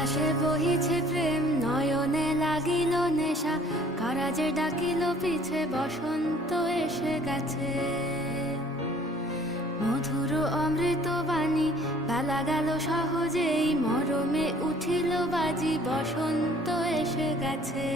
বাতাসে বহিছে প্রেম, নয়নে লাগিল নেশা, কারাজে ডাকিল পিছে, বসন্ত এসে গেছে। মধুর অমৃত বাণী, বেলা গেল সহজেই, মরমে উঠিল বাজি, বসন্ত এসে গেছে।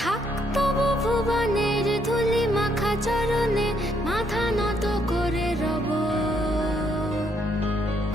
থাক তবু ভুবনের ধুলি মাখা চরণে, মাথা নত করে রব।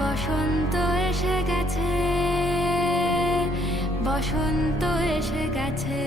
বসন্ত এসে গেছে, বসন্ত এসে গেছে।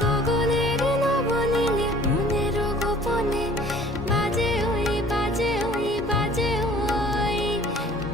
গগনের নবনীলে, মনের গোপনে, বাজে ওই বাজে ওই বাজে ওই।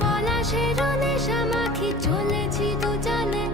পলাশের নেশা মাখি চলেছি দুজনে,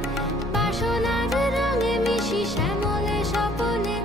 বাসনার রঙে মিশি শ্যামলে স্বপনে।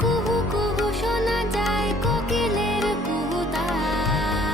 কুহু কুহু শোনা যায় কোকিলের কুহুতান।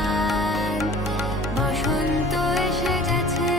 বসন্ত এসে গেছে,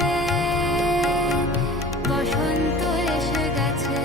বসন্ত এসে গেছে।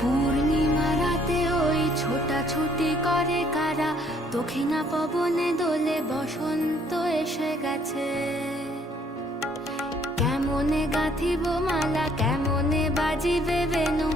পূর্ণিমা রাতে ওই ছোটাছুটি করে কারা, দক্ষিণা পবনে দোলে, বসন্ত এসে গেছে। কেমনে গাঁথিব মালা, কেমনে বাজিবে বেনু,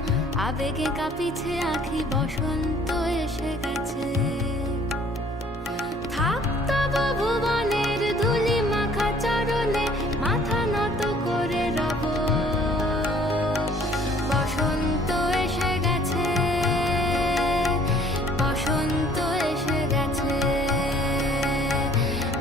আবেগে কাঁপিছে আঁখি, বসন্ত এসে গেছে। থাক তবু ভুবনের ধুলি মাখা চরণে, মাথা নত করে রব। বসন্ত এসে গেছে, বসন্ত এসে গেছে,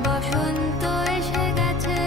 বসন্ত এসে গেছে,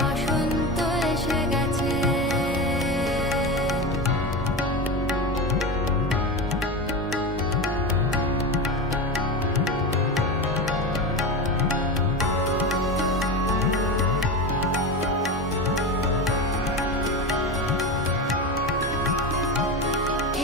বসন্ত এসে গেছে।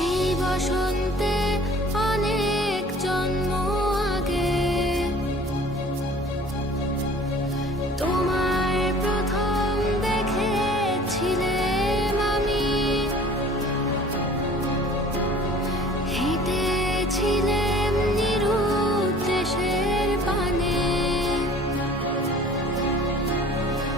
এই বসন্তে